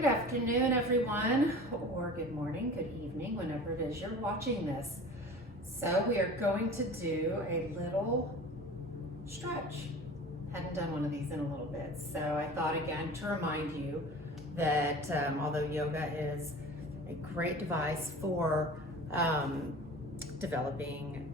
Good afternoon, everyone, or good morning, good evening, whenever it is you're watching this. So we are going to do a little stretch. Hadn't done one of these in a little bit, so I thought again to remind you that although yoga is a great device for developing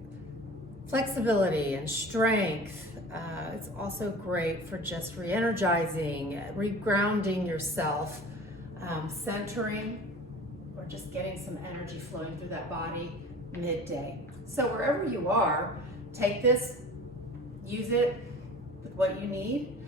flexibility and strength, it's also great for just re-energizing, re-grounding yourself, centering, or just getting some energy flowing through that body midday. So wherever you are, take this, use it with what you need.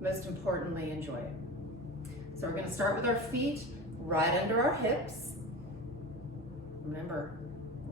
Most importantly, enjoy it. So we're going to start with our feet right under our hips. Remember,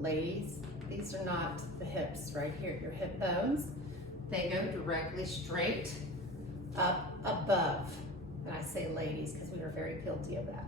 ladies, these are not the hips right here, your hip bones. They go directly straight up above. And I say ladies because we are very guilty of that.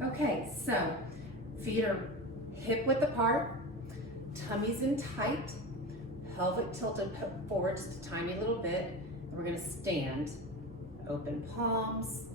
Okay, so feet are hip width apart, tummy's in tight, pelvic tilted forward just a tiny little bit. And we're going to stand, open palms,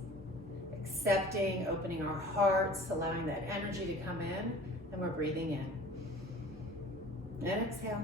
accepting, opening our hearts, allowing that energy to come in, and we're breathing in. And exhale.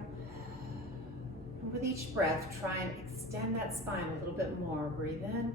And with each breath, try and extend that spine a little bit more. Breathe in.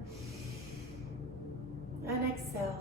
And exhale.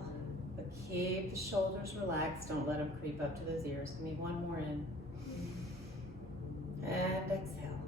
But keep the shoulders relaxed. Don't let them creep up to those ears. Give me one more in. And exhale.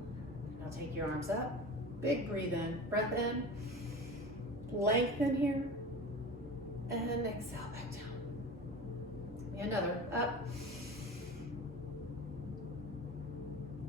Now take your arms up. Big breathe in. Breath in. Lengthen here. And exhale back down. Give me another. Up.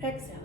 Exhale.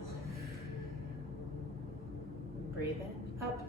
Breathe in, up.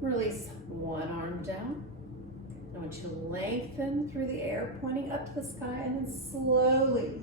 Release one arm down. I want you to lengthen through the air, pointing up to the sky, and then slowly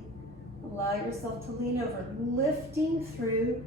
allow yourself to lean over, lifting through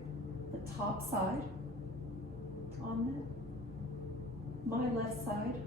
the top side on that. My left side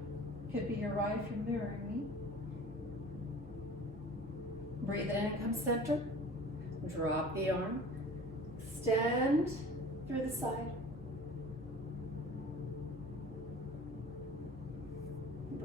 could be your right if you're mirroring me. Breathe it in and come center. Drop the arm, extend through the side.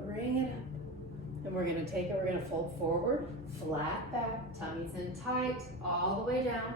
Bring it up. And we're going to take it, we're going to fold forward, flat back, tummy's in tight, all the way down.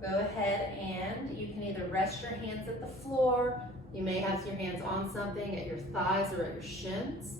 Go ahead and you can either rest your hands at the floor, you may have your hands on something at your thighs or at your shins.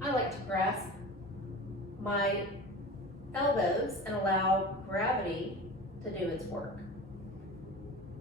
I like to grasp my elbows and allow gravity to do its work.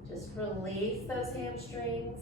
Just release those hamstrings.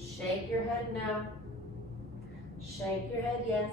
Shake your head no. Shake your head yes.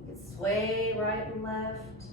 You can sway right and left.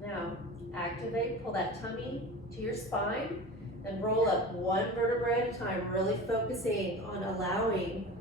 Now, activate, pull that tummy to your spine and roll up one vertebra at a time, really focusing on allowing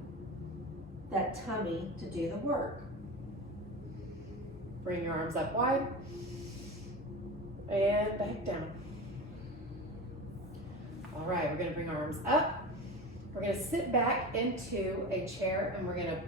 that tummy to do the work. Bring your arms up wide and back down. All right, we're going to bring our arms up. We're going to sit back into a chair and we're going to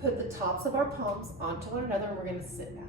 put the tops of our palms onto one another and we're going to sit back,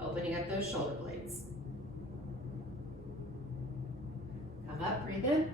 opening up those shoulder blades. Come up, breathe in,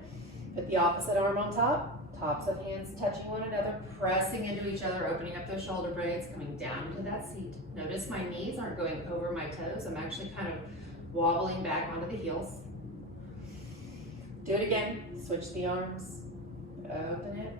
put the opposite arm on top. Tops of hands touching one another, pressing into each other, opening up those shoulder blades, coming down into that seat. Notice my knees aren't going over my toes. I'm actually kind of wobbling back onto the heels. Do it again. Switch the arms. Open it.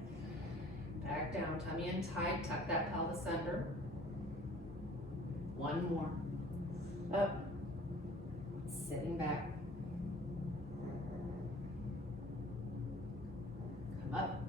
Back down. Tummy in tight. Tuck that pelvis under. One more. Up. Sitting back. Come up.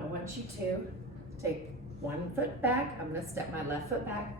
I want you to take one foot back. I'm going to step my left foot back.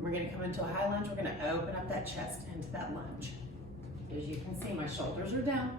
We're going to come into a high lunge. We're going to open up that chest into that lunge. As you can see, my shoulders are down.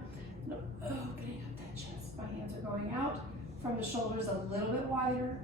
And I'm opening up that chest. My hands are going out from the shoulders a little bit wider.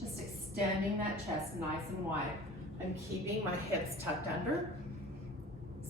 Just extending that chest nice and wide. I'm keeping my hips tucked under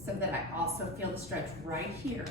so that I also feel the stretch right here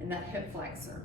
in that hip flexor.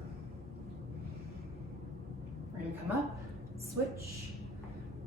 We're going to come up, switch,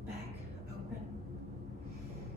back, open.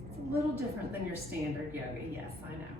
It's a little different than your standard yoga, yes, I know.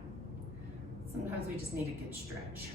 Sometimes we just need a good stretch.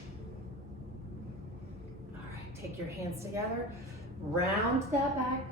Take your hands together, round that back,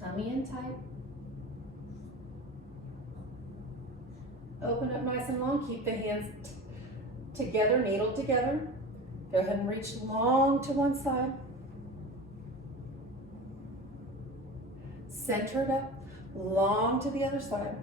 tummy in tight. Open up nice and long, keep the hands together, needled together. Go ahead and reach long to one side. Centered up, long to the other side.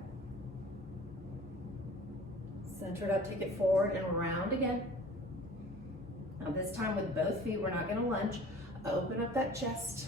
Centered up, take it forward and round again. Now this time with both feet, we're not gonna lunge. Open up that chest.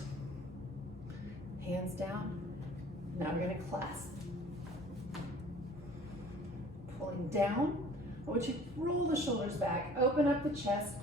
Hands down. Now we're gonna clasp. Pulling down. I want you to roll the shoulders back, open up the chest,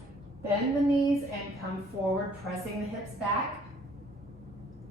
bend the knees and come forward, pressing the hips back.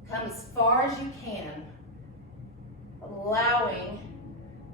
Come as far as you can, allowing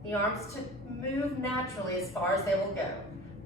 the arms to move naturally as far as they will go.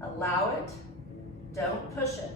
Allow it, don't push it.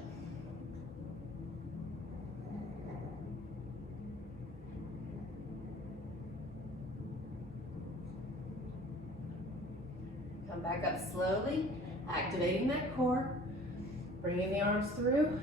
Come back up slowly, activating that core, bringing the arms through,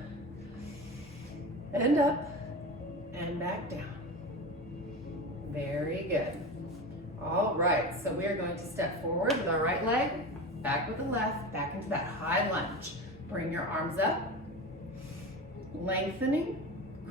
bend up, and back down. Very good. All right, so we are going to step forward with our right leg, back with the left, back into that high lunge. Bring your arms up, lengthening,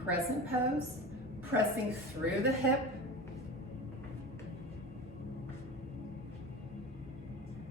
crescent pose, pressing through the hip.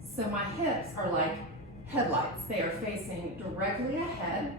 So my hips are like headlights. They are facing directly ahead.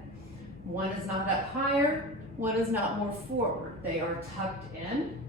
One is not up higher, one is not more forward. They are tucked in.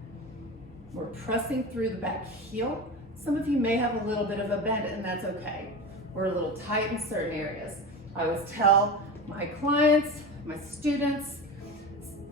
We're pressing through the back heel. Some of you may have a little bit of a bend, and that's okay. We're a little tight in certain areas. I always tell my clients, my students,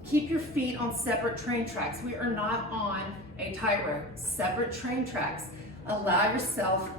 keep your feet on separate train tracks. We are not on a tightrope, separate train tracks. Allow yourself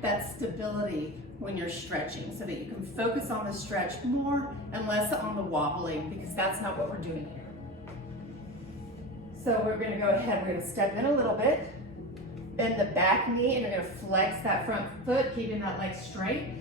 that stability when you're stretching so that you can focus on the stretch more and less on the wobbling, because that's not what we're doing here. So we're gonna go ahead, we're gonna step in a little bit, bend the back knee, and you're gonna flex that front foot, keeping that leg straight,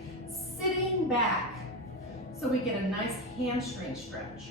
sitting back so we get a nice hamstring stretch.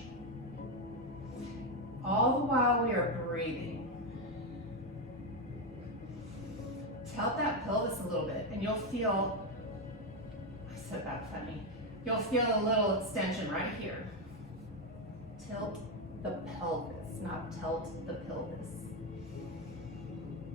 All the while we are breathing. Tilt that pelvis a little bit and you'll feel, I said that funny, you'll feel a little extension right here. Tilt the pelvis, not tilt the pelvis.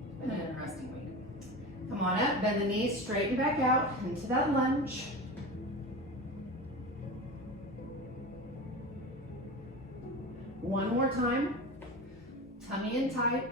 It's been an interesting week. Come on up, bend the knees, straighten back out into that lunge. One more time, tummy in tight.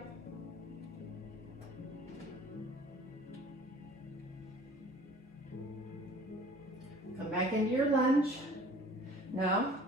Come back into your lunge. Now,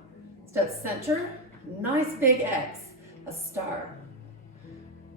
step center, nice big X, a star.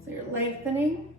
So you're lengthening.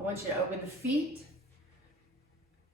I want you to open the feet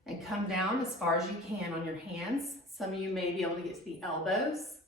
and come down as far as you can on your hands. Some of you may be able to get to the elbows.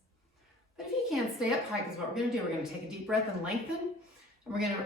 But if you can't, stay up high, because what we're going to do, we're going to take a deep breath and lengthen, and we're going to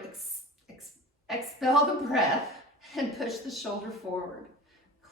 expel the breath and push the shoulder forward.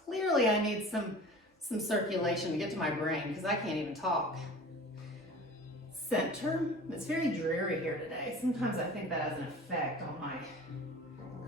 Clearly, I need some circulation to get to my brain, because I can't even talk. Center. It's very dreary here today. Sometimes I think that has an effect on my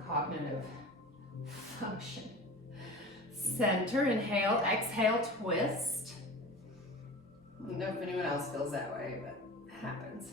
cognitive function. Center, inhale, exhale, twist. I don't know if anyone else feels that way, but it happens.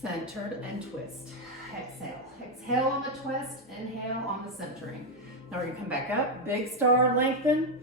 Centered and twist. Exhale. Exhale on the twist, inhale on the centering. Now we're gonna come back up, big star, lengthen.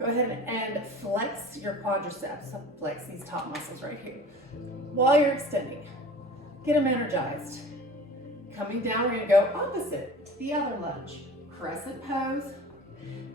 Go ahead and flex your quadriceps. Flex these top muscles right here. While you're extending, get them energized. Coming down, we're gonna go opposite to the other lunge. Crescent pose.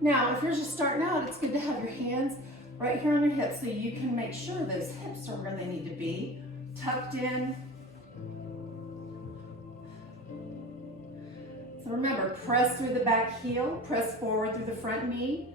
Now, if you're just starting out, it's good to have your hands right here on your hips so you can make sure those hips are where they need to be, tucked in. So remember, press through the back heel, press forward through the front knee,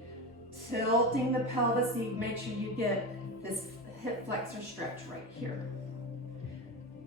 tilting the pelvis so you make sure you get this hip flexor stretch right here.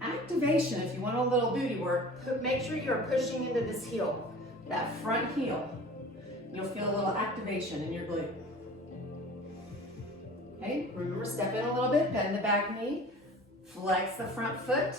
Activation, if you want a little booty work, make sure you're pushing into this heel, that front heel. You'll feel a little activation in your glute. Okay, remember, step in a little bit, bend the back knee, Flex the front foot.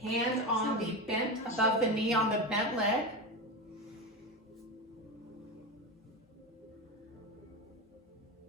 Hand on the bent, above the knee on the bent leg.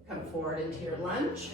Come forward into your lunge.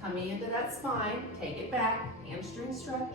Tummy into that spine, take it back, hamstring stretch.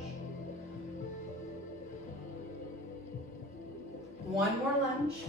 One more lunge.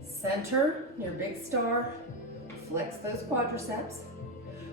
Center your big star, flex those quadriceps.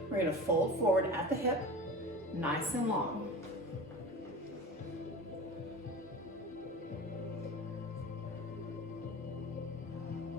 We're gonna fold forward at the hip, nice and long.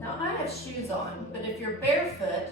Now I have shoes on, but if you're barefoot,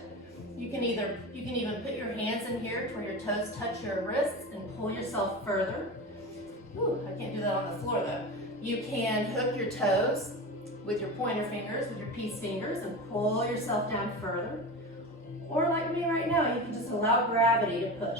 you can even put your hands in here to where your toes touch your wrists and pull yourself further. Ooh, I can't do that on the floor though. You can hook your toes with your pointer fingers, with your peace fingers, and pull yourself down further. Or like me right now, you can just allow gravity to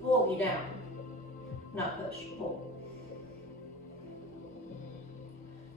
pull you down. Not push, pull.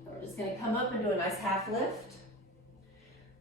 We're just gonna come up and do a nice half lift.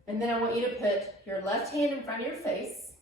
And then I want you to put your left hand in front of your face,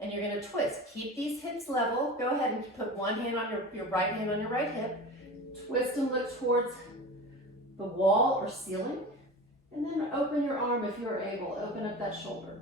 and you're gonna twist. Keep these hips level. Go ahead and put one hand on your right hand on your right hip. Twist and look towards the wall or ceiling. And then open your arm if you're able. Open up that shoulder.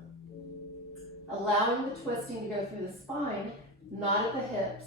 Allowing the twisting to go through the spine, not at the hips.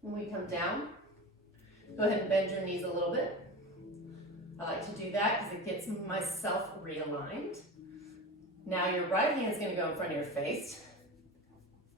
When we come down, go ahead and bend your knees a little bit. I like to do that because it gets myself realigned. Now your right hand is going to go in front of your face.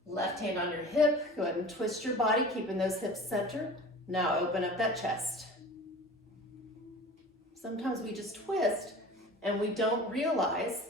Left hand on your hip. Go ahead and twist your body, keeping those hips centered. Now open up that chest. Sometimes we just twist and we don't realize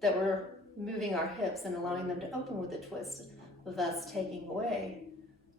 that we're moving our hips and allowing them to open with the twist, thus taking away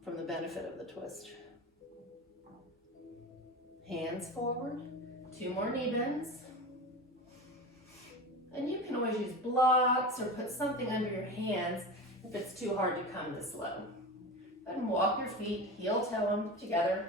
from the benefit of the twist. Hands forward, 2 more knee bends. And you can always use blocks or put something under your hands if it's too hard to come this low. Go ahead and walk your feet, heel toe them together.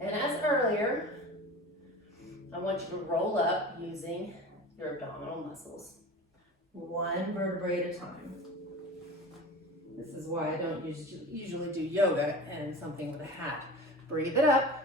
And as earlier, I want you to roll up using your abdominal muscles. 1 vertebrae at a time. This is why I don't usually do yoga and something with a hat. Breathe it up.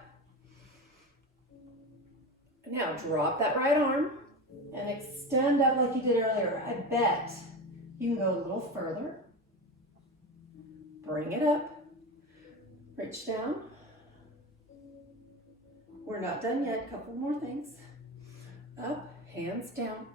Now drop that right arm and extend up like you did earlier. I bet you can go a little further. Bring it up. Reach down. We're not done yet. Couple more things. Up, hands down.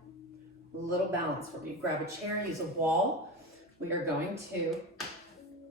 A little balance for you. Grab a chair, use a wall. We are going to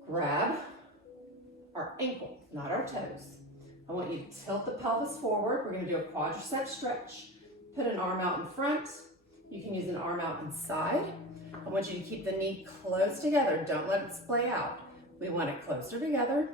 grab our ankle, not our toes. I want you to tilt the pelvis forward. We're going to do a quadricep stretch. Put an arm out in front. You can use an arm out inside. I want you to keep the knee close together. Don't let it splay out. We want it closer together.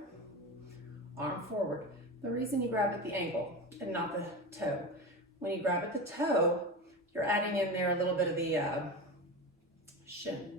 Arm forward. The reason you grab at the ankle and not the toe. When you grab at the toe, you're adding in there a little bit of the shin.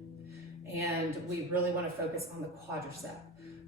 And we really want to focus on the quadricep,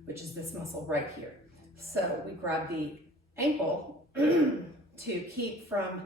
which is this muscle right here. So we grab the ankle to keep from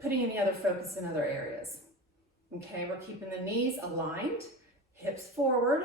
putting any other focus in other areas. Okay, we're keeping the knees aligned, hips forward.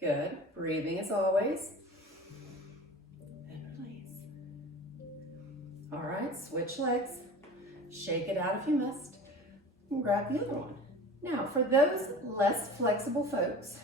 Good, breathing as always. And release. All right, switch legs. Shake it out if you must. And grab the other one. Now, for those less flexible folks,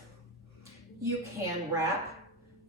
you can wrap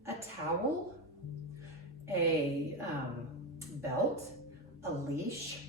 a towel, a belt, a leash,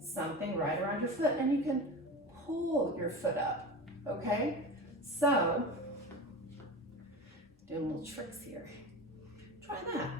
something right around your foot, and you can pull your foot up, okay? So, doing little tricks here. Try that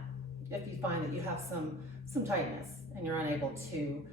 if you find that you have some tightness and you're unable to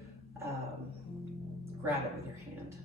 grab it with your hand.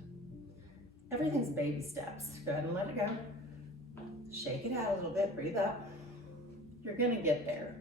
Everything's baby steps. Go ahead and let it go. Shake it out a little bit, breathe up. You're gonna get there.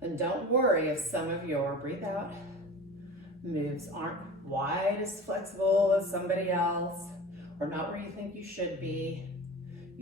And don't worry if some of your, breathe out, moves aren't quite as flexible as somebody else, or not where you think you should be.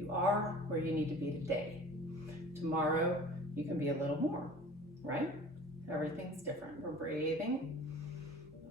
You are where you need to be today. Tomorrow, you can be a little more, right? Everything's different. We're breathing.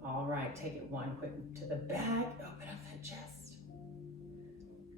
All right, take it one quick to the back. Open up that chest.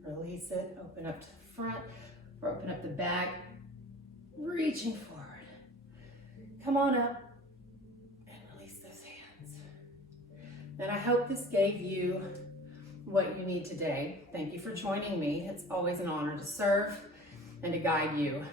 Release it. Open up to the front. Or open up the back. Reaching forward. Come on up and release those hands. And I hope this gave you what you need today. Thank you for joining me. It's always an honor to serve and to guide you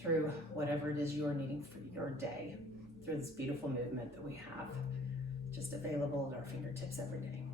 through whatever it is you are needing for your day, through this beautiful movement that we have just available at our fingertips every day.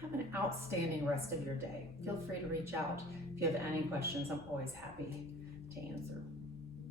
Have an outstanding rest of your day. Feel free to reach out if you have any questions. I'm always happy to answer.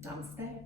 Namaste.